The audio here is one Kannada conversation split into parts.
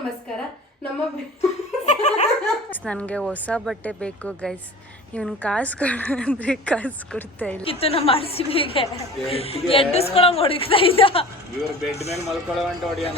ನಮಸ್ಕಾರ. ನನಗೆ ಹೊಸ ಬಟ್ಟೆ ಬೇಕು ಗೈಸ್. ಇವನ್ ಕಾಸು ಕೊಡಂದ್ರೆ ಕಾಸು ಕೊಡ್ತಾ ಇಲ್ಲ. ಕಿತ್ತು ನಮ್ಮ RCBಗೆ ಎಡ್ಡಿಸ್ಕೊಳಂಗ್ ಹೊಡಿತಾ ಇದ್ದ. ಇವ್ರು ಬೆಡ್ ಮೇಲೆ ಮಲ್ಕೊಳ್ಳೋ ಗಂಟ ಹೊಡಿಯೋಣ.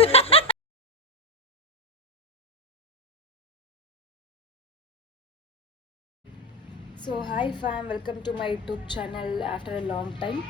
So hi fam, welcome to my YouTube channel. After a long time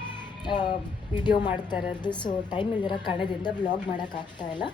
video ಮಾಡ್ತಾ ಇರೋದು. ಸೊ ಟೈಮ್ ಇಲ್ದಿರೋ ಕಾರಣದಿಂದ ವ್ಲಾಗ್ ಮಾಡೋಕ್ಕಾಗ್ತಾ ಇಲ್ಲ.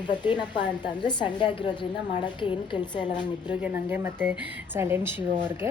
ಇವತ್ತೇನಪ್ಪ ಅಂತ ಅಂದರೆ ಸಂಡೇ ಆಗಿರೋದ್ರಿಂದ ಮಾಡೋಕ್ಕೆ ಏನು ಕೆಲಸ ಇಲ್ಲ ನಮ್ಮಿಬ್ಬರಿಗೆ, ನನಗೆ ಮತ್ತು ಸೈಲೆಂಟ್ ಶಿವ ಅವ್ರಿಗೆ.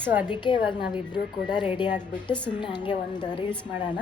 ಸೊ ಅದಕ್ಕೆ ಇವಾಗ ನಾವಿಬ್ಬರು ಕೂಡ ರೆಡಿ ಆಗಿಬಿಟ್ಟು ಸುಮ್ಮನೆ ಹಂಗೆ ಒಂದು ರೀಲ್ಸ್ ಮಾಡೋಣ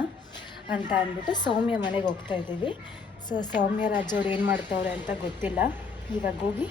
ಅಂತ ಅಂದ್ಬಿಟ್ಟು ಸೌಮ್ಯ ಮನೆಗೆ ಹೋಗ್ತಾ ಇದ್ದೀವಿ. ಸೊ ಸೌಮ್ಯ ರಾಜ್ ಅವ್ರು ಏನು ಮಾಡ್ತಾವ್ರೆ ಅಂತ ಗೊತ್ತಿಲ್ಲ, ಇವಾಗ ಹೋಗಿ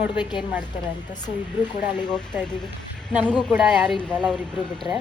ನೋಡ್ಬೇಕು ಏನು ಮಾಡ್ತಾರೆ ಅಂತ. ಸೊ ಇಬ್ಬರು ಕೂಡ ಅಲ್ಲಿಗೆ ಹೋಗ್ತಾ ಇದ್ದೀವಿ. ನಮಗೂ ಕೂಡ ಯಾರೂ ಇಲ್ವಲ್ಲ, ಅವರಿಬ್ಬರು ಬಿಟ್ಟರೆ.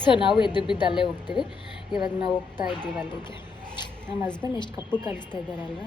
ಸೊ ನಾವು ಎದ್ದು ಬಿದ್ದು ಅಲ್ಲೇ ಹೋಗ್ತೀವಿ. ಇವಾಗ ನಾವು ಹೋಗ್ತಾ ಇದ್ದೀವಿ ಅಲ್ಲಿಗೆ. ನಮ್ಮ ಹಸ್ಬೆಂಡ್ ಎಷ್ಟು ಕಪ್ಪು ಕಾಣಿಸ್ತಾ ಇದ್ದಾರಲ್ವ.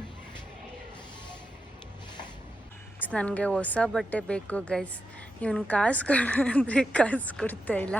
ನನಗೆ ಹೊಸ ಬಟ್ಟೆ ಬೇಕು ಗೈಸ್. ಇವನು ಕಾಸು ಕೊಡಂದ್ರೆ ಕಾಸು ಕೊಡ್ತಾ ಇಲ್ಲ.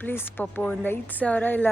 ಪ್ಲೀಸ್ ಪಪ್ಪು, ಒಂದು 5,000 ಇಲ್ಲ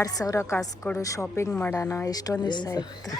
6,000 ಕಾಸು ಕೊಡು, ಶಾಪಿಂಗ್ ಮಾಡೋಣ. ಎಷ್ಟೊಂದು ದಿವಸ ಆಯಿತು.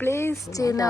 ಪ್ಲೀಸ್ ಚೀನಾ,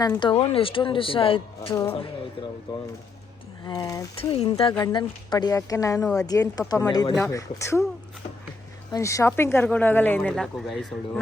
ನಾನು ತೊಗೊಂಡು ಎಷ್ಟೊಂದು ದಿವಸ ಆಯಿತು. ಇಂಥ ಗಂಡನ ಪಡಿಯೋಕ್ಕೆ ನಾನು ಅದೇನು ಪಾಪ ಮಾಡಿದ್ನ. ಒಂದು ಶಾಪಿಂಗ್ ಕರ್ಕೊಂಡೋಗಲ್ಲ, ಏನಿಲ್ಲ.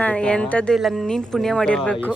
ನಾನು ಎಂಥದ್ದು ಇಲ್ಲ, ನೀನು ಪುಣ್ಯ ಮಾಡಿರ್ಬೇಕು.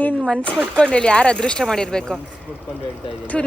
ನೀನು ಮನ್ಸು ಬಿಟ್ಕೊಂಡು ಹೇಳಿ, ಯಾರು ಅದೃಷ್ಟ ಮಾಡಿರ್ಬೇಕು.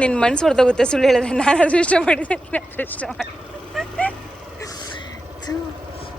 ನಿನ್ನ ಮನ್ಸು ಹೊಡೆದೋಗುತ್ತೆ ಸುಳ್ಳು ಹೇಳಿದ್ರೆ. ನಾನು ಅದೃಷ್ಟ ಮಾಡಿದ್ದೆ, ಅದೃಷ್ಟ ಮಾಡಿ.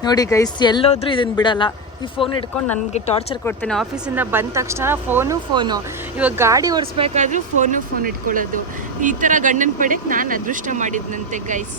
ನೋಡಿ ಗೈಸ್, ಎಲ್ಲೋದ್ರೂ ಇದನ್ನು ಬಿಡಲ್ಲ. ಈ ಫೋನ್ ಇಟ್ಕೊಂಡು ನನಗೆ ಟಾರ್ಚರ್ ಕೊಡ್ತೇನೆ. ಆಫೀಸಿಂದ ಬಂದ ತಕ್ಷಣ ಫೋನು. ಇವಾಗ ಗಾಡಿ ಓಡಿಸ್ಬೇಕಾದ್ರೂ ಫೋನ್ ಇಟ್ಕೊಳ್ಳೋದು. ಈ ಥರ ಗಂಡನ ಪಡೆಯಕ್ಕೆ ನಾನು ಅದೃಷ್ಟ ಮಾಡಿದ್ನಂತೆ ಗೈಸ್.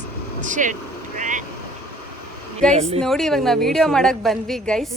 ಗೈಸ್ ನೋಡಿ, ಇವಾಗ ನಾವು ವಿಡಿಯೋ ಮಾಡೋಕ್ಕೆ ಬಂದ್ವಿ ಗೈಸ್.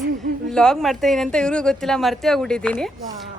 ವ್ಲಾಗ್ ಮಾಡ್ತಾಯಿದ್ದೀನಿ ಅಂತ ಇವ್ರಿಗೂ ಗೊತ್ತಿಲ್ಲ, ಮರ್ತೇ ಹೋಗ್ಬಿಟ್ಟಿದ್ದೀನಿ.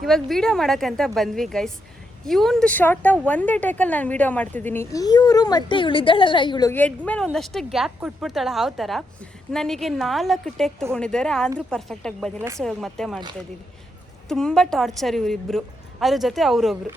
ಇವಾಗ ವಿಡಿಯೋ ಮಾಡೋಕ್ಕಂತ ಬಂದ್ವಿ ಗೈಸ್. ಇವೊಂದು ಶಾರ್ಟ ಒಂದೇ ಟೇಕಲ್ಲಿ ನಾನು ವೀಡಿಯೋ ಮಾಡ್ತಿದ್ದೀನಿ. ಇವರು ಮತ್ತು ಇವಳಿದ್ದಾಳಲ್ಲ, ಇವಳು ಎಡ್ಮೇಲೆ ಒಂದಷ್ಟು ಗ್ಯಾಪ್ ಕೊಟ್ಬಿಡ್ತಾಳೆ ಹಾವು ಥರ. ನನಗೆ 4 ಟೇಕ್ ತೊಗೊಂಡಿದ್ದಾರೆ, ಆದರೂ ಪರ್ಫೆಕ್ಟಾಗಿ ಬಂದಿಲ್ಲ. ಸೊ ಇವಾಗ ಮತ್ತೆ ಮಾಡ್ತಾಯಿದ್ದೀವಿ. ತುಂಬ ಟಾರ್ಚರ್ ಇವರಿಬ್ಬರು, ಅದ್ರ ಜೊತೆ ಅವರೊಬ್ರು.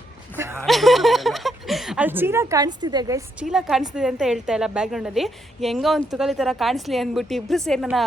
ಅಲ್ಲಿ ಚೀಲ ಕಾಣಿಸ್ತಿದೆ ಗೈಸ್, ಚೀಲ ಕಾಣಿಸ್ತಿದೆ ಅಂತ ಹೇಳ್ತಾ ಇಲ್ಲ ಬ್ಯಾಕ್ಗ್ರೌಂಡಲ್ಲಿ. ಹೆಂಗೋ ಒಂದು ತುಗಲಿ ಥರ ಕಾಣಿಸ್ಲಿ ಅಂದ್ಬಿಟ್ಟು ಇಬ್ರು ಸೇರಿ ನನ್ನ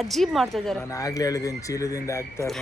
ಅಜೀಬ್ ಮಾಡ್ತಾ ಇದ್ದಾರೆ. ನಾನು ಆಗ್ಲೇ ಹೇಳಿದ್ದೀನಿ ಚೀಲದಿಂದ ಆಗ್ತಾರೆ.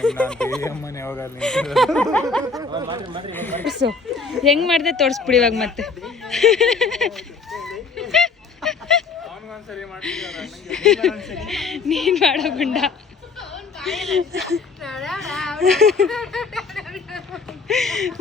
ಸೊ ಹೆಂಗ್ ಮಾಡಿದೆ ತೋರಿಸ್ಬಿಡಿ ಇವಾಗ ಮತ್ತೆ. ನೀನ್ ಮಾಡೋ ಗುಂಡ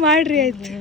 ಮಾಡ್ರಿ ಆಯ್ತು.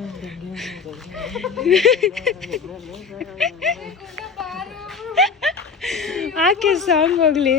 ಆಕೆ ಸಾಂಗ್ ಹೋಗ್ಲಿ.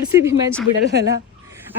RCB ಮ್ಯಾಚ್ ಬಿಡಲ್ವಲ್ಲ,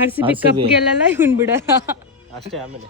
RCB ಕಪ್ ಗೆಲ್ಲಲ್ಲ, ಇವನ್ ಬಿಡಲ್ಲ ಅಷ್ಟೇ. ಆಮೇಲೆ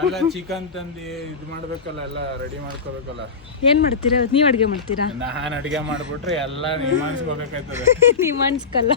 ಅಲ್ಲ, ಚಿಕನ್ ತಂದು ಇದು ಮಾಡ್ಬೇಕಲ್ಲ, ಎಲ್ಲ ರೆಡಿ ಮಾಡ್ಕೋಬೇಕಲ್ಲ. ಏನ್ ಮಾಡ್ತೀರಾ ನೀವು? ಅಡ್ಗೆ ಮಾಡ್ತೀರಾ? ನಾನು ಅಡಿಗೆ ಮಾಡ್ಬಿಟ್ರೆ ಎಲ್ಲ ನಿಮ್ಮನ್ಸ್ಗೆ ಹೋಗ್ಬೇಕಾಯ್ತದೆ. ನಿಮ್ಮ ಅನ್ಸ್ಕಲ್ಲ,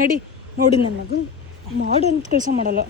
ನಡಿ ನೋಡು. ನನ್ನ ಮಗು ಮಾಡು ಅಂತ ಕೆಲಸ ಮಾಡಲ್ಲ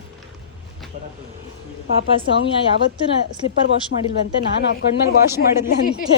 ಪಾಪ. ಸೌಮ್ಯ ಯಾವತ್ತೂ ಸ್ಲಿಪ್ಪರ್ ವಾಶ್ ಮಾಡಿಲ್ವಂತೆ, ನಾನು ಹಾಕೊಂಡ್ಮೇಲೆ ವಾಶ್ ಮಾಡಿದ್ಲಂತೆ.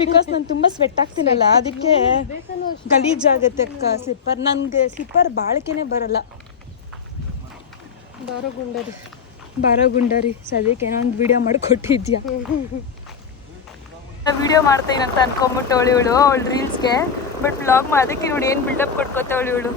ಬಿಕಾಸ್ ನಾನು ತುಂಬ ಸ್ವೆಟ್ ಆಗ್ತೀನಲ್ಲ, ಅದಕ್ಕೆ ಗಲೀಜಾಗುತ್ತೆ ಸ್ಲಿಪ್ಪರ್. ನನಗೆ ಸ್ಲಿಪ್ಪರ್ ಬಾಳಿಕೆನೇ ಬರಲ್ಲ. ಬಾರೋ ಗುಂಡರಿ ಸದ್ಯಕ್ಕೆ ಏನೋ ಒಂದು ವಿಡಿಯೋ ಮಾಡಿಕೊಟ್ಟಿದ್ಯಾ. ವಿಡಿಯೋ ಮಾಡ್ತೀನಿ ಅಂತ ಅನ್ಕೊಂಬಿಟ್ಟು ಅವಳು ರೀಲ್ಸ್ಗೆ, ಬಟ್ ವ್ಲಾಗ್ ಮಾಡೋದಕ್ಕೆ ನೋಡಿ ಏನು ಬಿಲ್ಡಪ್ ಕೊಟ್ಕೋತಾವಳು ಇವಳು.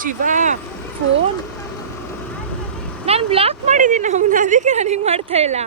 ಶಿವ ಫೋನ್ ನಾನು ಬ್ಲಾಕ್ ಮಾಡಿದ್ದೀನಿ ಅವನು, ಅದಕ್ಕೆ ನಾನು ಹಿಂಗೆ ಮಾಡ್ತಾ ಇಲ್ಲ.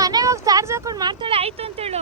ಮನೆಗೆ ಹೋಗಿ ಚಾರ್ಜ್ ಹಾಕೊಂಡು ಮಾಡ್ತಾಳೆ ಆಯ್ತು ಅಂತ ಹೇಳು.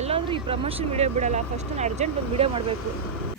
ಎಲ್ಲಾದ್ರೂ ಈ ಪ್ರಮೋಷನ್ ವಿಡಿಯೋ ಬಿಡಲ್ಲ, ಫಸ್ಟ್ ನಾನು ಅರ್ಜೆಂಟ್ ಒಂದು ವಿಡಿಯೋ ಮಾಡಬೇಕು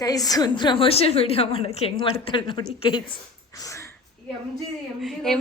ಗೈಸ್. ಒಂದು ಪ್ರಮೋಷನ್ ವಿಡಿಯೋ ಮಾಡೋಕ್ಕೆ ಹೆಂಗೆ ಮಾಡ್ತಾಳೆ ನೋಡಿ ಗೈಸ್.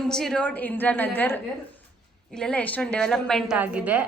MG ರೋಡ್, ಇಂದಿರಾನಗರ್, ಇಲ್ಲೆಲ್ಲ ಎಷ್ಟೊಂದು ಡೆವಲಪ್ಮೆಂಟ್ ಆಗಿದೆ.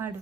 ಮಾಡು.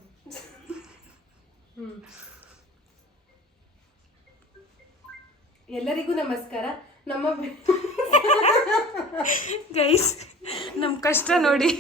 ಎಲ್ಲರಿಗೂ ನಮಸ್ಕಾರ. ನಮ್ಮ ಗೈಸ್ ನಮ್ಮ ಕಷ್ಟ ನೋಡಿ.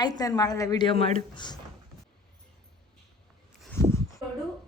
ಆಯ್ತು, ನಾನು ಮಾಡಲ್ಲ, ವಿಡಿಯೋ ಮಾಡು.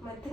ಮತ್ತೆ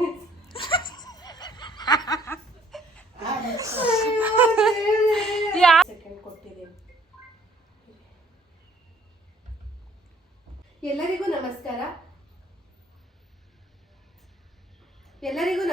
ಎಲ್ಲರಿಗೂ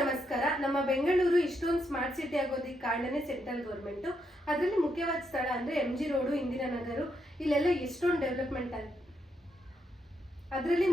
ನಮಸ್ಕಾರ. ನಮ್ಮ ಬೆಂಗಳೂರು ಇಷ್ಟೊಂದು ಸ್ಮಾರ್ಟ್ ಸಿಟಿ ಆಗೋದಕ್ಕೆ ಕಾರಣನೇ ಸೆಂಟ್ರಲ್ ಗೌರ್ಮೆಂಟು. ಅದರಲ್ಲಿ ಮುಖ್ಯವಾದ ಸ್ಥಳ ಅಂದರೆ MG ರೋಡು, ಇಂದಿರಾನಗರ. ಇಲ್ಲೆಲ್ಲ ಎಷ್ಟೊಂದು ಡೆವಲಪ್ಮೆಂಟ್ ಆಗಿದೆ. ಅದರಲ್ಲಿ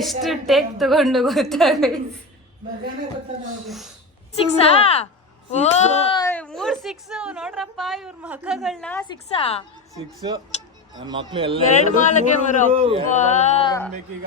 ಎಷ್ಟು ಟೇಕ್ ತಗೊಂಡು ಗೊತ್ತಾಗ ಸಿಕ್ಸಾ ಮೂರ್ ಸಿಕ್ಸ್ ನೋಡ್ರಪ್ಪ ಇವ್ರ ಮಕ್ಕಳನ್ನ ಸಿಕ್ಸಾ ಸಿಕ್ಸ್ ನನ್ನ ಮಕ್ಳು ಎಲ್ಲ ಎರಡು ಮಾಲಕ್ಕೆ ಬರೋ ಬೇಕೀಗ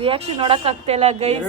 ರಿಯಾಕ್ಷನ್ ನೋಡಕ್ ಆಗ್ತಿಲ್ಲ ಗೈಸ್.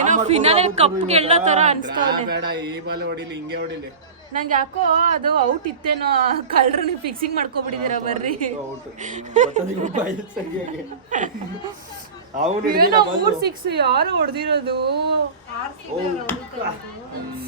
ಏನೋ ಫಿನಾಲ್ ಕಪ್ ಗೆಲ್ಲೋ ತರ ಅನ್ಸ್ತಾವ್ರೆ. ಬೇಡ ಈ ಬಾಲ್ ಹೊಡಿಲಿ, ಹಿಂಗೆ ಹೊಡಿಲಿ. ನಂಗೆ ಯಾಕೋ ಅದು ಔಟ್ ಇತ್ತೇನೋ, ಕಳ್ರು ನೀವು ಫಿಕ್ಸಿಂಗ್ ಮಾಡ್ಕೊಬಿಟ್ಟಿದ್ದೀರಾ ಬರ್ರಿ. ಏನೋ 3-6 ಯಾರು ಹೊಡೆದಿರೋದು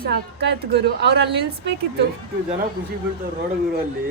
ಸಖತ್ ಗುರು. ಅವ್ರ ಅಲ್ಲಿ ನಿಲ್ಸ್ಬೇಕಿತ್ತು. ಎಷ್ಟು ಜನ ಖುಷಿ ಬೀಳ್ತಾರ ನೋಡೋರು ಅಲ್ಲಿ.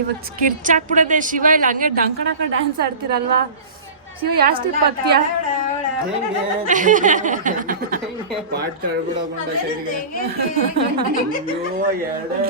ಇವತ್ತು ಕಿರ್ಚಾಕ್ಬಿಡೋದೆ ಶಿವ. ಇಲ್ಲ ಹಂಗೆ ಡಂಕಣಕ ಡ್ಯಾನ್ಸ್ ಆಡ್ತಿರಲ್ವಾ ಶಿವ? ಯಾವ ಸ್ಟೆಪ್ ಹಾಕ್ತೀಯ?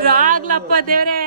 ಡ್ರಾ ಆಗ್ಲಪ್ಪ ದೇವ್ರೆ.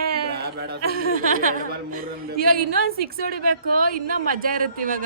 ಇವಾಗ ಇನ್ನೊಂದು 6 ಹೊಡಿಬೇಕು, ಇನ್ನೂ ಮಜಾ ಇರುತ್ತೆ ಇವಾಗ.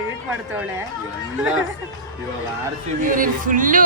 ಎಡಿಟ್ ಮಾಡ್ತಾವಳೆ ಫುಲ್ಲು.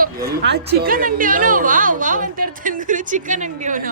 ಆ ಚಿಕನ್ ಅಂಗಡಿ ಅವನು ವಾವ್ ವಾವ್ ಅಂತ ಇರ್ತಾನೆ ಗುರು. ಚಿಕನ್ ಅಂಗಡಿ ಅವನು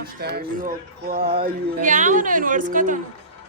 ಯಾವನು ಓಡಿಸ್ಕೋತ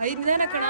5 ಜನ ಕಣ.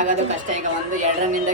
ಆಗೋದು ಕಷ್ಟ. ಈಗ 1-2 ರನ್ನಿಂದ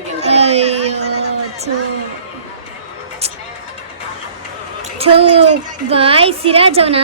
ಬಾಯ್ ಸಿರಾಜ್ ಅವನ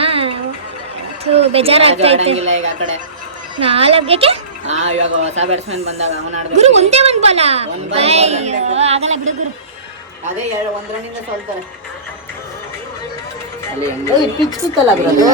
ಬೇಜಾರಾಗ್ತೈತೆ. ಈಗ ಆ ಕಡೆ 4 ಏಕೆ? ಇವಾಗ ಹೊಸ ಬ್ಯಾಟ್ಸ್ಮನ್ ಬಂದಾಗ ಅವನ ಆಡ್ಬೇಕು. ಗುರು ಒಂದೇ ಒಂದ್ ಬಾಲ ಆಗಲ್ಲ ಬಿಡು ಗುರು. ಅದೇ 1 ರನ್ನಿಂದ ಸೋಲ್ತಾರೆ. ಅಲ್ಲಿ ಪಿಚ್ ಕೂತಲ್ಲ ಇಲ್ಲ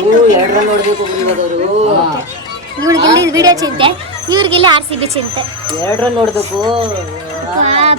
2 ರನ್ ಹೊಡ್ಬೇಕು ಇವಾಗವರು. ಇವ್ರಿಗೆಲ್ಲ ವಿಡಿಯೋ ಚಿಂತೆ, ಇವ್ರಿಗೆಲ್ಲ RCB ಚಿಂತೆ. 2 ರನ್ ಹೊಡ್ಬೇಕು.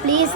ಪ್ಲೀಸ್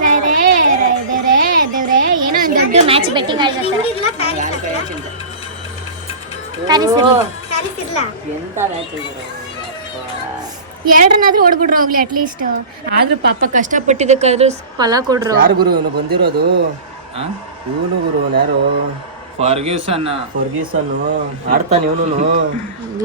ದೇವ್ರೆ ಏನೋ ಒಂದು ದೊಡ್ಡ ಮ್ಯಾಚ್ ಬೆಟ್ಟಿಂಗ್ ಆಡ್ತಾರೆ. ಎಂತ ಮ್ಯಾಚ್ ಇದೆ. 2 ರನ್ನಾದ್ರೂ ಓಡ್ಬಿಡ್ರು ಹೋಗ್ಲಿ ಅಟ್ಲೀಸ್ಟ್. ಆದ್ರೂ ಪಾಪ ಕಷ್ಟಪಟ್ಟಿದ್ದಕ್ಕಾದ್ರೂ ಫಲ ಕೊಡ್ರು. ಯಾರು ಗುರು ಇವನು ಬಂದಿರೋದು? ಇವನು ಗುರು ಯಾರು? ಫರ್ಗ್ಯೂಸನ್ ಆಡ್ತಾನೆ ಇವನು.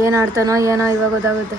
ಏನ್ ಆಡ್ತಾನೋ ಏನೋ ಇವಾಗ ಗೊತ್ತಾಗುತ್ತೆ.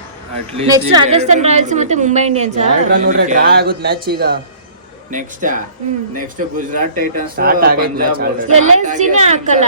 ನೆಕ್ಸ್ಟ್ ರಾಜಸ್ಥಾನ್ ರಾಯಲ್ಸ್ ಮತ್ತೆ ಮುಂಬೈ ಇಂಡಿಯನ್ಸ್. 2 ರನ್ ನೋಡ್ರೆ ಡ್ರಾ ಆಗುತ್ತೆ ಮ್ಯಾಚ್. ಈಗ next Gujarat Titans, Punjab. LSG ನೇ ಹಾಕಲ್ಲ.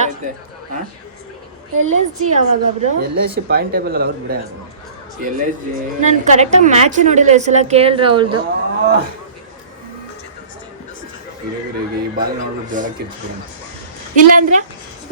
LSG ಯಾವಾಗ ಬ್ರೋ? LSG ಪಾಯಿಂಟ್ ಟೇಬಲ್ ಅಲ್ಲ ಅವ್ರು ಬಿಡ. LSG ನಾನು ಕರೆಕ್ಟಾಗಿ ಮ್ಯಾಚ್ ನೋಡಿಲ್ಲ ಈ ಸಲ. KL ರಾಹುಲ್ದು ಈ ಬಾಲ್ ನೋಡ್ಬಿಟ್ಟು ಜ್ವರ ಕಿರ್ಚ್ಬಿಡೋಣ. ಇಲ್ಲ ಅಂದ್ರೆ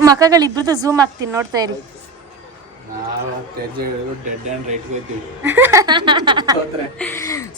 ಮಕ್ಕಗಳಿಬ್ರದ್ದು ಝೂಮ್ ಹಾಕ್ತೀನಿ, ನೋಡ್ತಾ ಇರಿ. ನಾವು ಡೆಡ್ ಆ್ಯಂಡ್ ರೈಟ್ ಹೋಗ್ತೀವಿ.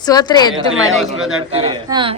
ಸೋತ್ರೆ ಎದ್ದು ಮನೆಗೆ.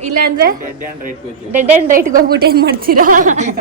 ಇಲ್ಲ ಅಂದ್ರೆ ಡೆಡ್ ಆ್ಯಂಡ್ ರೈಟ್ ಹೋಗ್ತೀವಿ. ಡೆಡ್ ಆ್ಯಂಡ್ ರೈಟ್ಗೆ ಹೋಗ್ಬಿಟ್ಟು ಏನ್ ಮಾಡ್ತೀರಾ?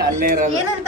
ಅಲ್ಲೇ ಇರೋದು. ಏನಂತ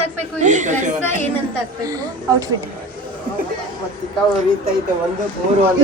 ಹಾಕ್ಬೇಕು? ಔಟ್ಫಿಟ್.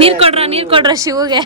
ನೀರು ನೀರ್ ಕೊಡ್ರ ಶಿವಗೆ.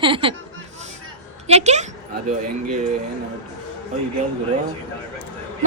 ಯಾಕೆ ಅದು ಹೆಂಗೆ ಏನು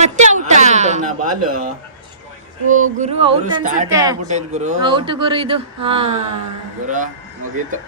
ಮತ್ತೆ ಔಟಾ? ಬಾಲು ಓ ಗುರು ಔಟ್ ಅನ್ಸುತ್ತೆ. ಗುರು ಔಟ್ ಗುರು ಇದು. ಗುರು ಮುಗೀತು.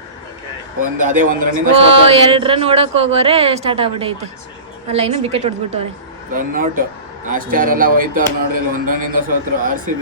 ಅದೇ 1 ರನ್ನಿಂದ ಓ 2 ರನ್ ಓಡಕ್ ಹೋಗೋರೆ ಸ್ಟಾರ್ಟ್ ಆಗ್ಬಿಟ್ಟೈತೆ. ಅಲ್ಲ ಇನ್ನು ವಿಕೆಟ್ ಹೊಡೆದ್ಬಿಟ್ಟವ್ರೆ. ರನ್ ಔಟ್ ಅಷ್ಟಾರ ಎಲ್ಲ ಹೋಯ್ತು. ಅವ್ರು ನೋಡಿಲ್ಲ 1 ರನ್ನಿಂದ ಸೋತ್ರು. RCB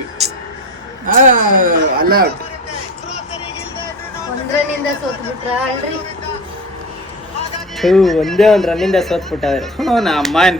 ಅಲ್ಲ ಔಟ್. 1 ರನ್ನಿಂದ ಸೋತ್ಬಿಟ್ರ ಅಲ್ರಿ. ಒಂದೇ 1 ರನ್ನಿಂದ ಸೋತ್ಬಿಟ್ಟವ್ರೆ. ನಮ್ಮನ್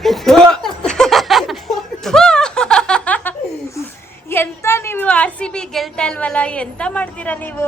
ಎಂತ ನೀವು RCB ಗೆಲ್ತಾ ಇಲ್ವಲ್ಲ, ಎಂತ ಮಾಡ್ತೀರಾ ನೀವು?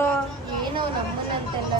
ಏನೋ ನಮ್ಮನ್ನಂತೆಲ್ಲ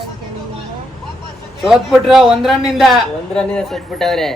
ಸೋತ್ಬಿಟ್ರ 1 ರನ್ನಿಂದ. 1 ರನ್ನಿಂದ ಸೋತ್ಬಿಟ್ಟವ್ರೆ.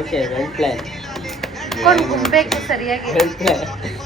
Okay well plan. ಗುಡ್ಬೇಕು ಸರಿಯಾಗಿ.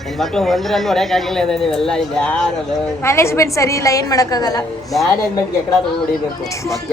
ನನ್ನ ಮಕ್ಳು 1 ರನ್ ಹೊಡೆಯಕ್ಕಾಗಿಲ್ಲ ಅಂದ್ರೆ ನೀವೆಲ್ಲ ಇಲ್ಲಿ ಯಾರು ಮ್ಯಾನೇಜ್ಮೆಂಟ್ ಸರಿ ಇಲ್ಲ, ಏನ್ ಮಾಡಕ್ಕಾಗಲ್ಲ. ಮ್ಯಾನೇಜ್ಮೆಂಟ್ಗೆ ಎಕಡ ಹೊಡಿಬೇಕು,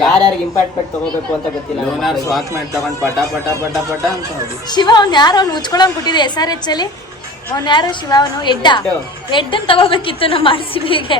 ಯಾರ್ಯಾರಿಗೆ ಇಂಪಾರ್ಟ್ಮೆಂಟ್ ತಗೋಬೇಕು ಅಂತ ಗೊತ್ತಿಲ್ಲ. ಸ್ವಾತ್ ಮ್ಯಾಚ್ ತಗೊಂಡ್ ಪಟ ಪಟ ಪಟ ಪಟ ಅಂತ ಹೊಡಿ. ಶಿವ ಅವ್ನು ಯಾರು ಅವ್ನು ಉಚ್ಕೊಳಂಗ್ ಬಿಟ್ಟಿದೆ SRH ಅಲ್ಲಿ. ಅವ್ನು ಯಾರು ಶಿವ? ಅವನು ಎಡ್ಡನ್ ತಗೋಬೇಕಿತ್ತು ನಮ್ಮ RCBಗೆ.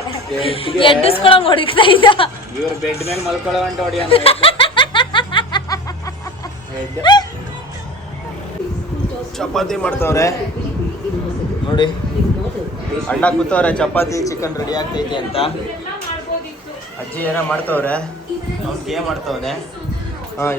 ಎಡ್ಡಿಸ್ಕೊಳಂಗ್ ಹೊಡಿತಾ ಇದ್ದ. ಇವ್ರು ಬೆಡ್ ಮೇಲೆ ಮಲ್ಕೊಳ್ಳೋ ಅಂತ ಹೊಡಿಯ. ಚಪಾತಿ ಮಾಡ್ತವ್ರೆ ನೋಡಿ. ಅಣ್ಣ ಕೂತವ್ರೆ, ಚಪಾತಿ ಚಿಕನ್ ರೆಡಿ ಆಗ್ತೈತೆ ಅಂತ. ಅಜ್ಜಿ ಏನೋ ಮಾಡ್ತವ್ರೆ, ಅವ್ನು ಗೇಮ್ ಮಾಡ್ತವ್ನೆ.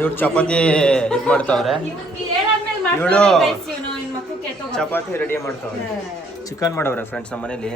ಇವ್ರು ಚಪಾತಿ ಇದು ಮಾಡ್ತಾವ್ರೆ. ಇವಳು ಚಪಾತಿ ರೆಡಿ ಮಾಡ್ತಾವ್ರೆ. ಚಿಕನ್ ಮಾಡವ್ರೆ ಫ್ರೆಂಡ್ಸ್ ನಮ್ಮ ಮನೇಲಿ.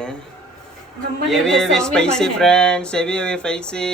Heavy spicy friends, heavy spicy.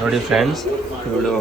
ನೋಡಿ ಫ್ರೆಂಡ್ಸ್, ಇವಳು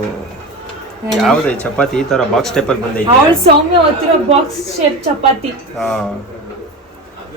ಯಾವ್ದು ಚಪಾತಿ ಈ ತರ ಬಾಕ್ಸ್ ಟೈಪ್ ಅಲ್ಲಿ ಬಂದೈತೆ. ಅವಳು ಸೌಮ್ಯ ಓದ್ತಿರೋ ಬಾಕ್ಸ್ ಶೇಪ್ ಚಪಾತಿ.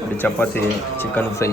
ನೋಡಿ ಚಪಾತಿ, ಚಿಕನ್ ಫ್ರೈ,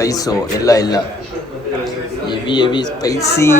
ರೈಸು ಎಲ್ಲ ಹೆವಿ ಸ್ಪೈಸಿ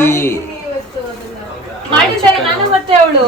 ಮಾಡಿದ್ದಾರೆ. ನಾನು ಮತ್ತೆ ಅವಳು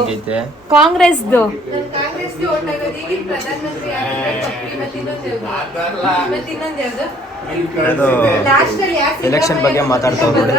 ಕಾಂಗ್ರೆಸ್ದು. ಕಾಂಗ್ರೆಸ್ಗೆ ಓಟ್ ಆಗೋದು. ಈಗಿನ ಪ್ರಧಾನಮಂತ್ರಿ ಅದು ಎಲೆಕ್ಷನ್ ಬಗ್ಗೆ ಮಾತಾಡ್ತಾವ್ ನೋಡಿ.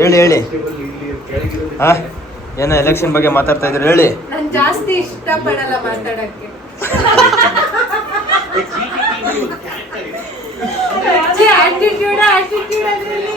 ಹೇಳಿ ಹಾ, ಏನೋ ಎಲೆಕ್ಷನ್ ಬಗ್ಗೆ ಮಾತಾಡ್ತಾ ಇದ್ರು, ಹೇಳಿ. ನಾನು ಜಾಸ್ತಿ ಇಷ್ಟಪಡಲ್ಲ ಮಾತಾಡಕ್ಕೆ. ಆಟಿಟ್ಯೂಡ್ ಅದರಲ್ಲಿ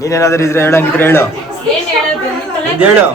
ನೀನೇನಾದ್ರೂ ಇದ್ರೆ ಹೇಳಂಗಿದ್ರೆ ಹೇಳು. ಹೇಳು.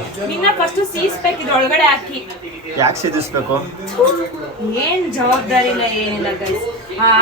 ಯಾಕೆ ಸಿದಿಸ್ಬೇಕು? ಏನ್ ಜವಾಬ್ದಾರಿ ಇಲ್ಲ, ಏನಿಲ್ಲ ಗೈಸ್.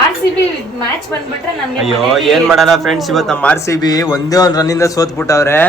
RCB ಮ್ಯಾಚ್ ಬಂದ್ಬಿಟ್ರೆ ನಮ್ಗೆ ಅಯ್ಯೋ ಏನ್ ಮಾಡಲ್ಲ ಫ್ರೆಂಡ್ಸ್, ಇವತ್ತು ನಮ್ಮ RCB ಒಂದೇ ಒಂದು ರನ್ನಿಂದ ಸೋತ್ಬಿಟ್ಟವ್ರೆ.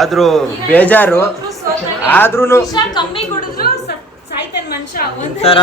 ಆದ್ರೂ ಬೇಜಾರು. ಆದ್ರೂ ಕಮ್ಮಿ ಕುಡಿದ್ರು ಸಾಯ್ತಾನ ಮನುಷ್ಯ. ಒಂಥರ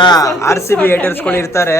RCB ಹೇಟರ್ಸ್ಗಳು ಇರ್ತಾರೆ.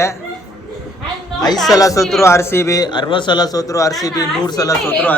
5 ಸಲ ಸೋತ್ರು RCB, 60 ಸಲ ಸೋತ್ರು RCB, 100 ಸಲ ಸೋತ್ರು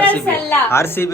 RCB.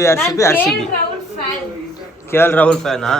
KL ರಾಹುಲ್ ಫ್ಯಾನಾ?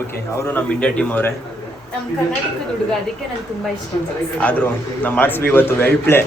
ಓಕೆ, ಅವರು ನಮ್ಮ ಇಂಡಿಯಾ ಟೀಮ್ ಅವರೇ. ನಮ್ಮ ಕರ್ನಾಟಕದ ಹುಡುಗ, ಅದಕ್ಕೆ ನಂಗೆ ತುಂಬಾ ಇಷ್ಟ. ಆದ್ರೂ ನಮ್ಮ RCB ಇವತ್ತು ವೆಲ್ ಪ್ಲೇ,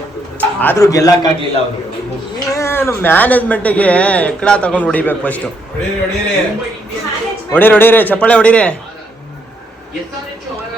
ಆದ್ರೂ ಗೆಲ್ಲಕ್ಕಾಗ್ಲಿಲ್ಲ ಅವರು. ಏನು ಮ್ಯಾನೇಜ್ಮೆಂಟಿಗೆ ಎಕ್ಕಡ ತಗೊಂಡು ಹೊಡಿಬೇಕು ಫಸ್ಟ್. ಹೊಡೀರಿ ಚಪ್ಪಾಳೆ ಹೊಡೀರಿ.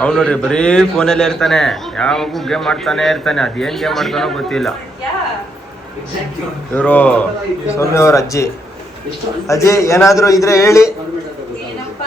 ಅವ್ನು ನೋಡ್ರಿ ಬರೀ ಫೋನಲ್ಲೇ ಇರ್ತಾನೆ, ಯಾವಾಗೂ ಗೇಮ್ ಮಾಡ್ತಾನೆ ಇರ್ತಾನೆ. ಅದೇನ್ ಗೇಮ್ ಮಾಡ್ತಾನೋ ಗೊತ್ತಿಲ್ಲ. ಇವರು ಸೌಮ್ಯ ಅವ್ರ ಅಜ್ಜಿ ಏನಾದ್ರು ಇದ್ರೆ ಹೇಳಿ.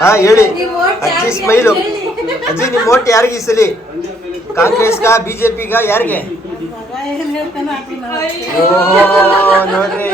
ಹಾ ಹೇಳಿ ಅಜ್ಜಿ. ಸ್ಮೈಲು ಅಜ್ಜಿ. ನಿಮ್ ಓಟ್ ಯಾರಿಗೆ ಈ ಸಲಿ? ಕಾಂಗ್ರೆಸ್ಗ, BJP ಗ, ಯಾರಿಗೆ? ನೋಡ್ರಿ,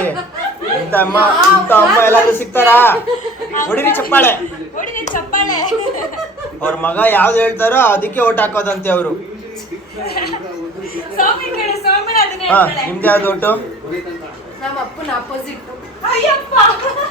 ಇಂಥ ಅಮ್ಮ ಎಲ್ಲಾದ್ರೂ ಸಿಗ್ತಾರಾ? ಹೊಡಿರಿ ಚಪ್ಪಾಳೆ. ಅವ್ರ ಮಗ ಯಾವ್ದು ಹೇಳ್ತಾರೋ ಅದಕ್ಕೆ ಓಟ್ ಹಾಕೋದಂತೆ ಅವರು. ನಿಮ್ದು ಯಾವ್ದು ಓಟು? ನಮ್ಮ ಅಪ್ಪನ ಆಪೋಸಿಟ್.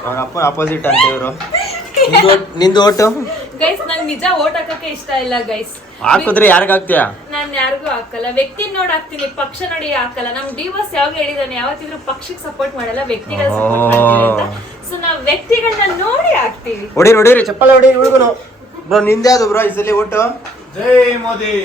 ಅವ್ರ ಅಪ್ಪನ ಆಪೋಸಿಟ್ ಅಂತ ಇವರು. ನಿಂದು ಓಟು? ಗೈಸ್, ನಂಗೆ ನಿಜ ಓಟ್ ಹಾಕಕ್ಕೆ ಇಷ್ಟ ಇಲ್ಲ ಗೈಸ್. ಹಾಕಿದ್ರೆ ಯಾರಿಗ ಹಾಕ್ತೀಯಾ? ನಾನ್ ಯಾರಿಗೂ ಹಾಕಲ್ಲ. ವ್ಯಕ್ತಿ ನೋಡಿ ಹಾಕ್ತೀನಿ, ಪಕ್ಷ ನೋಡಿ ಹಾಕಲ್ಲ. ನಮ್ ಡಿವೋರ್ಸ್ ಯಾವಾಗ ಹೇಳಿದಾನೆ, ಯಾವತ್ತಿದ್ರು ಪಕ್ಷಕ್ಕೆ ಸಪೋರ್ಟ್ ಮಾಡಲ್ಲ, ವ್ಯಕ್ತಿಗಳ ಸಪೋರ್ಟ್ ಮಾಡ್ತೀವಿ ಅಂತ. ಸೊ ನಾವ್ ವ್ಯಕ್ತಿಗಳನ್ನ ನೋಡಿ ಹಾಕ್ತಿವಿ. ಹೊಡೀರಿ ಚಪ್ಪಲ್ ಹೊಡಿ. ಹುಡುಗನು ಬ್ರೋ, ನಿಂದ ಯಾವ್ದು ಬ್ರೋ ಈ ಸಲ ಓಟು? ಜೈ ಮೋದಿ.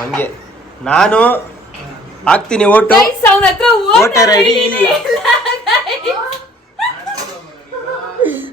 ಹಂಗೆ ನಾನು ಹಾಕ್ತೀನಿ ಓಟು. ಅವನ ಹತ್ರ ವೋಟರ್ ಐಡಿ ಇಲ್ಲ.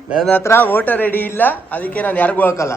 ನನ್ನ ಹತ್ರ ವೋಟರ್ ಐಡಿ ಇಲ್ಲ, ಅದಕ್ಕೆ ನಾನು ಯಾರಿಗೂ ಹಾಕಲ್ಲ.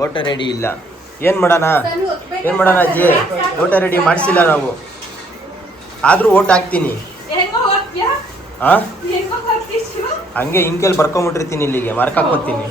ವೋಟರ್ ಐಡಿ ಇಲ್ಲ. ಏನ್ ಮಾಡೋಣ ಅಜ್ಜಿ? ವೋಟರ್ ಐಡಿ ಮಾಡಿಸಿಲ್ಲ ನಾವು, ಆದ್ರೂ ಓಟ್ ಹಾಕ್ತೀನಿ. ಹಂಗೆ ಇಂಕೆಲ್ ಬರ್ಕೊಂಬಿಟ್ಟಿರ್ತೀನಿ, ಇಲ್ಲಿಗೆ ಮಾರ್ಕ್ ಹಾಕೋತೀನಿ.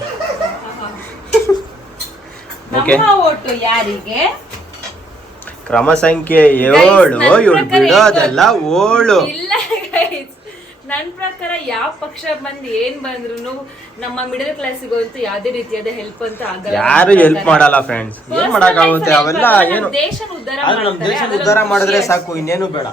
ಓಕೆ, ಯಾರಿಗೆ? ಕ್ರಮ ಸಂಖ್ಯೆ 7. ಇವಳು ಬಿಡೋದೆಲ್ಲ ಓಳು. ನನ್ ಪ್ರಕಾರ ಯಾವ ಪಕ್ಷ ಬಂದು ಏನ್ ಬಂದ್ರು ನಮ್ಮ ಮಿಡಲ್ ಕ್ಲಾಸಿಗೆ ಅಂತೂ ಯಾವ್ದೇ ರೀತಿಯಾದ ಹೆಲ್ಪ್ ಅಂತ ಆಗಲ್ಲ. ಯಾರು ಹೆಲ್ಪ್ ಮಾಡಲ್ಲ ಫ್ರೆಂಡ್ಸ್. ಏನ್ ಮಾಡಕ್ಕಾಗುತ್ತೆ ಅವೆಲ್ಲ? ಏನು ಆದ್ರೆ ನಮ್ ದೇಶ ಉದ್ಧಾರ ಮಾಡಿದ್ರೆ ಸಾಕು, ಇನ್ನೇನು ಬೇಡ.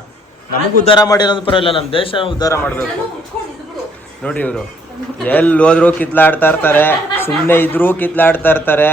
ನಮಗ್ ಉದ್ಧಾರ ಮಾಡಿರೋದು ಪರವಾಗಿಲ್ಲ, ನಮ್ ದೇಶ ಉದ್ಧಾರ ಮಾಡ್ಬೇಕು. ನೋಡ್ರಿ, ಇವರು ಎಲ್ಲಿ ಹೋದ್ರು ಕಿತ್ಲಾಡ್ತಾ ಇರ್ತಾರೆ, ಸುಮ್ಮನೆ ಇದ್ರು ಕಿತ್ಲಾಡ್ತಾ ಇರ್ತಾರೆ.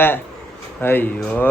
ಅಯ್ಯೋ,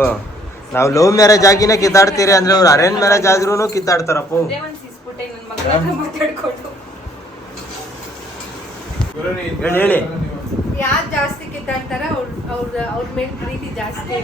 ನಾವು ಲವ್ ಮ್ಯಾರೇಜ್ ಆಗಿನೇ ಕಿತ್ತಾಡ್ತೀರಿ ಅಂದ್ರೆ ಅವ್ರು ಅರೇಂಜ್ ಮ್ಯಾರೇಜ್ ಆದ್ರೂ ಕಿತ್ತಾಡ್ತಾರಪ್ಪ. ಹೇಳಿ ಯಾರು ಜಾಸ್ತಿ ಕಿತ್ತಾಡ್ತಾರ ಅವ್ರ ಮೇಲೆ ಪ್ರೀತಿ ಜಾಸ್ತಿ.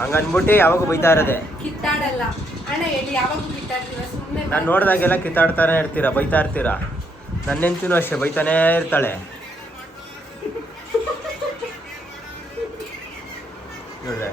ಹಂಗನ್ಬಿಟ್ಟು ಯಾವಾಗ ಬೈತಾ ಇರೋದೆ? ಕಿತ್ತಾಡಲ್ಲ ಅಣ್ಣ, ಹೇಳಿ ಯಾವಾಗ ಕಿತ್ತಾಡ್ತೀರ? ಸುಮ್ಮನೆ ನಾನು ನೋಡ್ದಾಗೆಲ್ಲ ಕಿತ್ತಾಡ್ತಾನೆ ಇರ್ತೀರಾ, ಬೈತಾ ಇರ್ತೀರಾ. ನನ್ನ ಹೆಂಡ್ತಿನೂ ಅಷ್ಟೇ ಬೈತಾನೇ ಇರ್ತಾಳೆ. ನೋಡ್ರೆ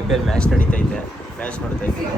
IPL ಮ್ಯಾಚ್ ನಡೀತೈತೆ, ಮ್ಯಾಚ್ ನೋಡ್ತಾ ಇದ್ದೀನಿ.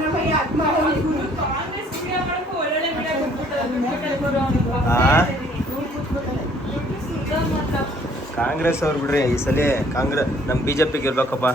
ಕಾಂಗ್ರೆಸ್ ಅವ್ರು ಬಿಡ್ರಿ, ಈ ಸಲ ಕಾಂಗ್ರೆಸ್ ನಮ್ BJP ಗೆಲ್ಬೇಕಪ್ಪ.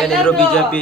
ಏನಿದ್ರು BJP.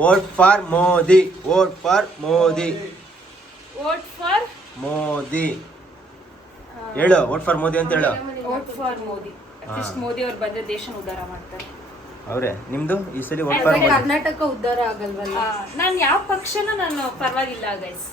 Vote for Modi, vote for Modi. Vote for Modi ಹೇಳು, ವೋಟ್ ಫಾರ್ ಮೋದಿ ಅಂತ ಹೇಳು. Vote for Modi. At least Modi ಅವ್ರು ಬಂದ್ರೆ ದೇಶನ ಉದ್ಧಾರ ಮಾಡ್ತಾರೆ. ಅವ್ರೆ ನಿಮ್ದು ಈ ಸರಿ ವೋಟ್ ಫಾರ್ ಮೋದಿ. ಕರ್ನಾಟಕ ಉದ್ಧಾರ ಆಗಲ್ವಲ್ಲ. ನಾನು ಯಾವ ಪಕ್ಷನೂ ನಾನು ಪರವಾಗಿಲ್ಲ ಗೈಸ್.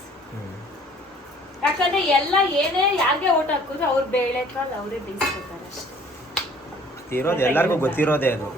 ಯಾಕಂದ್ರೆ ಎಲ್ಲ ಏನೇ ಯಾರಿಗೆ ಓಟ್ ಹಾಕಿದ್ರು ಅವ್ರ ಬೇಳೆ ಕಾಳು ಅವರೇ ಬೇಯಿಸ್ಕೊತಾರೆ ಅಷ್ಟೇ. ಇರೋದು ಎಲ್ಲರಿಗೂ ಗೊತ್ತಿರೋದೇ, ಅದು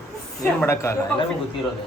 ಏನ್ ಮಾಡಕ್ಕಾಗಲ್ಲ, ಎಲ್ಲರಿಗೂ ಗೊತ್ತಿರೋದೇ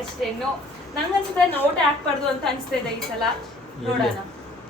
ಅಷ್ಟೇನು. ನಂಗನ್ಸುತ್ತೆ ಓಟ್ ಹಾಕ್ಬಾರ್ದು ಅಂತ ಅನ್ಸ್ತಾ ಇದೆ ಈ ಸಲ. ನೋಡೋಣ.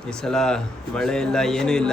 ಈ ಸಲ ಮಳೆ ಇಲ್ಲ, ಏನೂ ಇಲ್ಲ.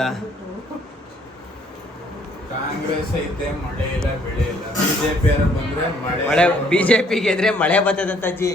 ಕಾಂಗ್ರೆಸ್ ಐತೆ, ಮಳೆ ಇಲ್ಲ, ಬೆಳೆ ಇಲ್ಲ. ಬಿಜೆಪಿ ಬಂದ್ರೆ ಮಳೆ, ಬಿಜೆಪಿ ಗೆದ್ರೆ ಮಳೆ ಬರ್ತದಂತ ಅಜ್ಜಿ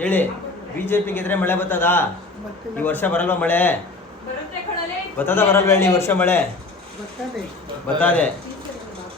ಹೇಳಿ. ಬಿಜೆಪಿ ಗೆದ್ರೆ ಮಳೆ ಬರ್ತದ? ಈ ವರ್ಷ ಬರಲ್ವಾ ಮಳೆ? ಬರ್ತದ ಬರಲ್ವ ಹೇಳಿ? ಈ ವರ್ಷ ಮಳೆ ಬರ್ತದೆ.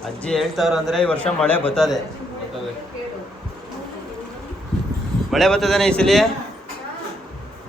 ಅಜ್ಜಿ ಹೇಳ್ತಾವ್ರ ಅಂದ್ರೆ ಈ ವರ್ಷ ಮಳೆ ಬರ್ತದೆ. ಮಳೆ ಬರ್ತದೇನೆ ಈ ಸಲ.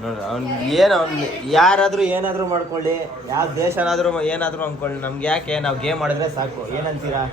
ನೋಡ್ರಿ ಅವ್ನು ಯಾರಾದ್ರೂ ಏನಾದ್ರೂ ಮಾಡ್ಕೊಳ್ಳಿ, ಯಾವ ದೇಶನಾದ್ರೂ ಏನಾದ್ರೂ ಅನ್ಕೊಳ್ಳಿ, ನಮ್ಗೆ ಯಾಕೆ, ನಾವು ಗೇಮ್ ಮಾಡಿದ್ರೆ ಸಾಕು, ಏನಂತೀರಾ?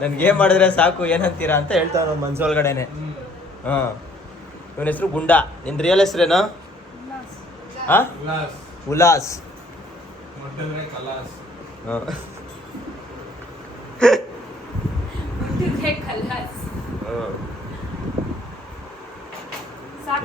ನನ್ ಗೇಮ್ ಮಾಡಿದ್ರೆ ಸಾಕು ಏನಂತೀರಾ ಅಂತ ಹೇಳ್ತಾವ ನಮ್ಮ ಮನ್ಸೊಳಗಡೆನೆ. ಇವನ ಹೆಸರು ಗುಂಡಾ. ನಿನ್ ರಿಯಲ್ ಹೆಸರೇನು? ಉಲ್ಲಾಸ್.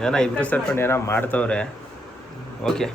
ಏನೋ ಇಬ್ರು ಸೇರ್ಕೊಂಡು ಏನೋ ಮಾಡ್ತವ್ರೆ. Okay,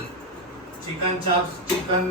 chicken chops, chicken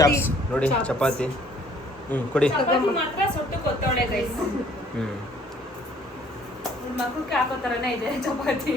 chops ನೋಡಿ, ಚಪಾತಿ ಕೊಡಿ. ಮಾತ್ರ ಸೊಟ್ಟು ಕೊತ್ತವಳೆ ಗೈಸ್. ಮಕ್ಕಳಿಗೆ ಹಾಕೋ ತರನೇ ಇದೆ ಚಪಾತಿ.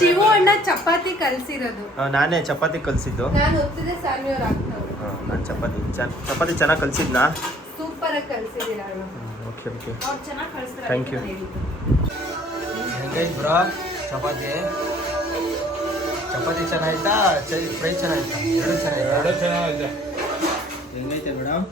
ಶಿವು ಅಣ್ಣ ಚಪಾತಿ ಕಲ್ಸಿರೋದು. ನಾನೇ ಚಪಾತಿ ಕಲ್ಸಿದ್ದು. ನಾನು ಒತ್ತಿದೆ, ಸಾನಿಯವ್ರು ಹಾಕ್ತವ್ರು. ನಾನು ಚಪಾತಿ ಚೆನ್ನಾಗಿ ಕಲ್ಸಿದ್ನಾ? ಸೂಪರ್ ಆಗಿ ಕಲ್ಸಿದ್ದೀರ ಅಣ್ಣ. ಓಕೆ ಓಕೆ, ಅವ್ರು ಚೆನ್ನಾಗಿ ಕಳಿಸ್ತಾರೆ. Thank you. ಹೆಂಗೈತೆ ಬ್ರೋ ಚಪಾತಿ? ಚಪಾತಿ ಚೆನ್ನಾಯ್ತಾ, ಫ್ರೈ ಚೆನ್ನಾಯ್ತಾ? ಎರಡು ಚೆನ್ನಾಗಿದೆ. ಹೆಂಗೈತೆ ಮೇಡಮ್?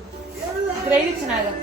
ಗ್ರೇವಿ ಚೆನ್ನಾಗಿದೆ.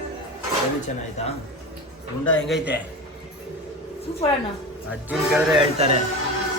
ಗ್ರೇವಿ ಚೆನ್ನಾಯ್ತಾ? ಉಂಡ ಹೆಂಗೈತೆ? ಸೂಪರ್ ಅಣ್ಣ. ಅಜ್ಜಿನ ಕೇಳಿದ್ರೆ ಹೇಳ್ತಾರೆ,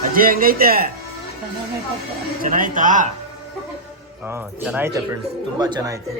ಅಜ್ಜಿ ಹೆಂಗೈತೆ? ಚೆನ್ನಾಯ್ತಾ? ಹಾಂ ಚೆನ್ನಾಯ್ತೆ ಫ್ರೆಂಡ್ಸ್, ತುಂಬ ಚೆನ್ನಾಯ್ತು.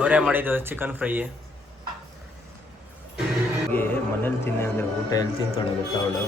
ಅವರೇ ಮಾಡಿದ್ದು ಚಿಕನ್ ಫ್ರೈ. ಮನೇಲಿ ತಿನ್ನೆ ಅಂದರೆ ಊಟ ಎಲ್ಲಿ ತಿಂತಾಳೆ ಗೊತ್ತಾ ಅವಳು?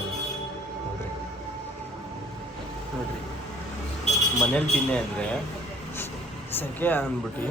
ನೋಡ್ರಿ, ಮನೇಲಿ ತಿನ್ನೆ ಅಂದರೆ ಸೆಕೆ ಅಂದ್ಬಿಟ್ಟು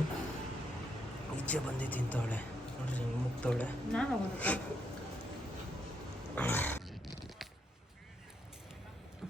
ಈಚೆ ಬಂದು ತಿಂತವಳೆ. ನೋಡ್ರಿ ಹಿಂಗೆ ಮುಗ್ತವಳೆ.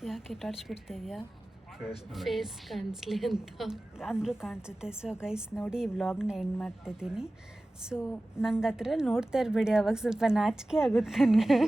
ಯಾಕೆ ಟಾರ್ಚ್ ಬಿಡ್ತಾ ಇದೆಯಾ? ಫೇಸ್ ಕಾಣಿಸ್ಲಿ ಅಂತ ಅಂದರೂ ಕಾಣಿಸುತ್ತೆ. ಸೊ ಗೈಸ್ ನೋಡಿ, ಈ ವ್ಲಾಗ್ನ ಎಂಡ್ ಮಾಡ್ತಿದ್ದೀನಿ. ಸೊ ನಂಗೆ ಆ ಥರ ನೋಡ್ತಾ ಇರಬೇಡಿ, ಅವಾಗ ಸ್ವಲ್ಪ ನಾಚಿಕೆ ಆಗುತ್ತೆ ನನಗೆ.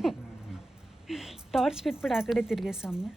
ಟಾರ್ಚ್ ಬಿಟ್ಬಿಟ್ಟು ಆ ಕಡೆ ತಿರುಗಿ ಸೌಮ್ಯ.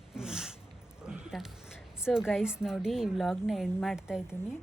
ಆಯಿತಾ? ಸೊ ಗೈಸ್ ನೋಡಿ, ಈ ವ್ಲಾಗ್ನ ಎಂಡ್ ಮಾಡ್ತಾ ಇದ್ದೀನಿ.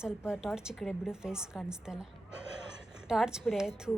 ಸ್ವಲ್ಪ ಟಾರ್ಚ್ ಈ ಕಡೆ ಬಿಡು, ಫೇಸ್ ಕಾಣಿಸ್ತಲ್ಲ. ಟಾರ್ಚ್ ಬಿಡೆ ಥೂ.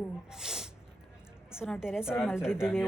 ಸೊ ನಾವು ಟೆರೆಸಲ್ಲಿ ಮಲಗಿದ್ದೀವಿ.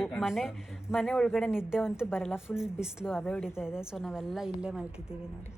ಮನೆ ಒಳಗಡೆ ನಿದ್ದೆ ಅಂತೂ ಬರಲ್ಲ, ಫುಲ್ ಬಿಸಿಲು ಅವೇ ಹೊಡಿತಾ ಇದೆ. ಸೊ ನಾವೆಲ್ಲ ಇಲ್ಲೇ ಮಲಗಿದ್ದೀವಿ ನೋಡಿ.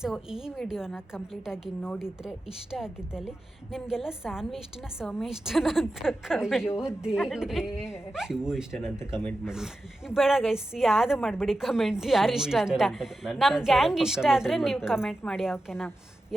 ಸೊ ಈ ವಿಡಿಯೋನ ಕಂಪ್ಲೀಟಾಗಿ ನೋಡಿದರೆ ಇಷ್ಟ ಆಗಿದ್ದಲ್ಲಿ ನಿಮಗೆಲ್ಲ ಸಾನ್ವಿ ಇಷ್ಟನ, ಸೌಮ್ಯ ಇಷ್ಟನ ಅಂತ ಶಿವು ಇಷ್ಟನ ಅಂತ ಕಮೆಂಟ್ ಮಾಡಿ. ಬೇಡ ಗೈಸ್, ಯಾವುದು ಮಾಡಬೇಡಿ ಕಮೆಂಟ್, ಯಾರು ಇಷ್ಟ ಅಂತ. ನಮ್ಮ ಗ್ಯಾಂಗ್ ಇಷ್ಟ ಆದರೆ ನೀವು ಕಮೆಂಟ್ ಮಾಡಿ, ಓಕೆನಾ?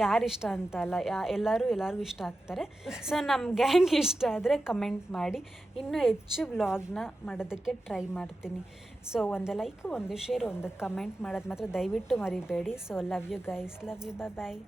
ಯಾರು ಇಷ್ಟ ಅಂತ ಅಲ್ಲ, ಎಲ್ಲರಿಗೂ ಇಷ್ಟ ಆಗ್ತಾರೆ. ಸೊ ನಮ್ಮ ಗ್ಯಾಂಗ್ ಇಷ್ಟ ಆದರೆ ಕಮೆಂಟ್ ಮಾಡಿ, ಇನ್ನೂ ಹೆಚ್ಚು ವ್ಲಾಗ್ನ ಮಾಡೋದಕ್ಕೆ ಟ್ರೈ ಮಾಡ್ತೀನಿ. ಸೊ ಒಂದು ಲೈಕ್, ಒಂದು ಶೇರ್, ಒಂದು ಕಮೆಂಟ್ ಮಾಡೋದು ಮಾತ್ರ ದಯವಿಟ್ಟು ಮರಿಬೇಡಿ. So love you guys, love you, bye bye.